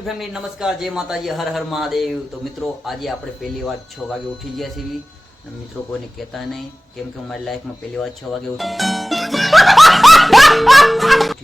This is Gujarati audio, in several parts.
યુટ્યુબ ફેમિલી નમસ્કાર, જય માતાજી, હર હર મહાદેવ। તો મિત્રો આજે આપણે પહેલી વાર 6 વાગે ઉઠી ગયા છીએ અને મિત્રો કોઈને કહેતા નહીં, કેમ કે મારી લાઈફમાં પહેલી વાર 6 વાગે ઉઠી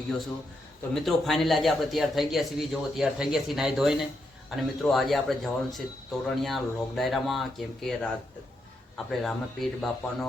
ગયો છું। તો મિત્રો ફાઇનલી આજે આપણે તૈયાર થઈ ગયા છીએ, જો તૈયાર થઈ ગયા છીએ નાઈ ધોઈને। અને મિત્રો આજે આપણે જવાનું છે તોરણિયા લોક ડાયરામાં, કેમ કે આપણે રામપીર બાપાનો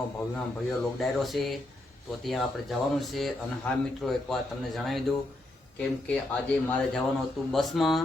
ભવ્ય લોક ડાયરો છે, તો ત્યાં આપણે જવાનું છે। અને હા મિત્રો, એક વાત તમને જણાવી દઉં, કેમ કે આજે મારે જવાનું હતું બસમાં,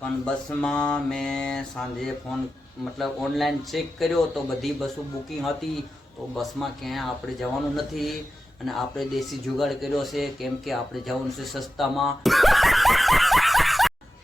પણ બસમાં મેં સાંજે ફોન મતલબ ઓનલાઈન ચેક કર્યો તો બધી બસો બુકિંગ હતી, તો બસમાં ક્યાંય આપણે જવાનું નથી। અને આપણે દેશી જુગાડ કર્યો છે, કેમ કે આપણે જવાનું છે સસ્તામાં,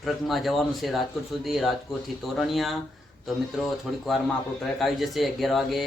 ટ્રકમાં જવાનું છે રાજકોટ સુધી, રાજકોટથી તોરણિયા। તો મિત્રો થોડીક વારમાં આપણું ટ્રેક આવી જશે 11 વાગે,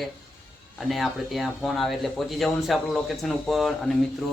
અને આપણે ત્યાં ફોન આવે એટલે પહોંચી જવાનું છે આપણું લોકેશન ઉપર। અને મિત્રો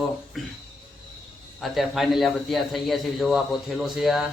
અત્યારે ફાઇનલી આપણે તૈયાર થઈ ગયા છીએ, જો આપણો થેલો છે આ।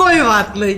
कोई बात नहीं,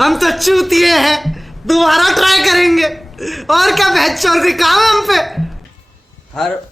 हम तो चूतिए हैं, दोबारा ट्राई करेंगे। और क्या बहचोर कोई काम है हम पे।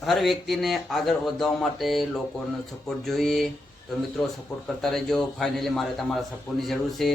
હર વ્યક્તિને આગળ વધવા માટે લોકોનો સપોર્ટ જોઈએ, તો મિત્રો સપોર્ટ કરતા રહેજો। ફાઇનલી મારે તમારા સપોર્ટની જરૂર છે,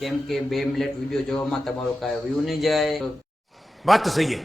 કેમ કે 2 મિનિટ વિડીયો જોવામાં તમારો કાંઈ વ્યૂ નહીં જાય। વાત તો સહી છે।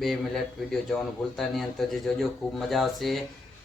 2 મિનિટ વિડીયો જોવાનું ભૂલતા નહીં, અંતરથી જોજો, ખૂબ મજા આવશે।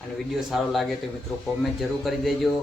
અને વિડીયો સારો લાગે તો મિત્રો કોમેન્ટ જરૂર કરી દેજો।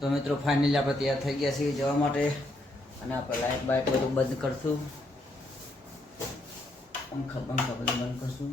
તો મિત્રો ફાઇનલી આપણે તૈયાર થઈ ગયા છીએ જવા માટે, અને આપણે લાઇટ બાઇટ બધું બંધ કરશું, પંખા બધું બંધ કરશું।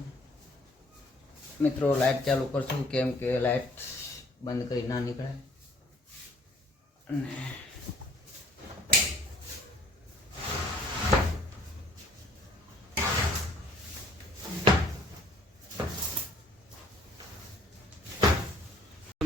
મિત્રો લાઇટ ચાલુ કરશું, કેમ કે લાઇટ બંધ કરી ના નીકળે। અને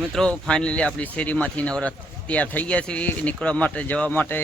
મિત્રો ફાઇનલી આપણી શેરીમાંથી નવરા તૈયાર થઈ ગયા છે નીકળવા માટે, જવા માટે।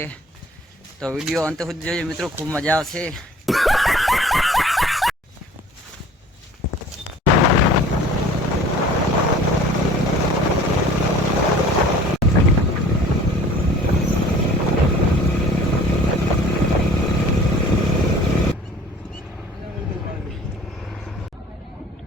તો વિડીયો અંત સુધી જોજો મિત્રો, ખૂબ મજા આવશે।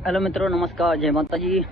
હેલો મિત્રો, નમસ્કાર, જય માતાજી।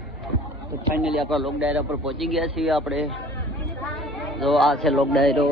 તો ફાઇનલી આપણા લોક ડાયરા પર પહોંચી ગયા છીએ આપણે, જો આ છે લોક ડાયરો।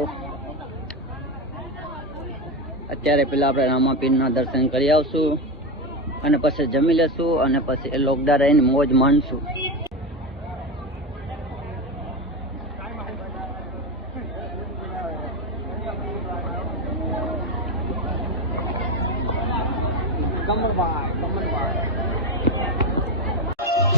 અત્યારે પેલા આપણે રામાપીરના દર્શન કરી આવશું, અને પછી જમી લેશું, અને પછી લોક ડાયરાની મોજ માણશું।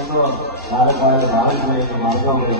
એમનો ભારત ભારતને માર્ગો મળે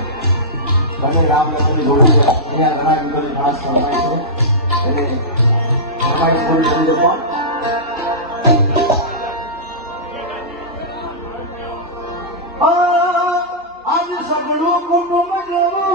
બંને રામ લખનની જોડી છે. અહીંયા ઘણા ગીતોની ખાસ ફરમાઈ છે એને ફરમાઈ પૂરી કરી દો. આજ સગડું કુટુંબ જેવું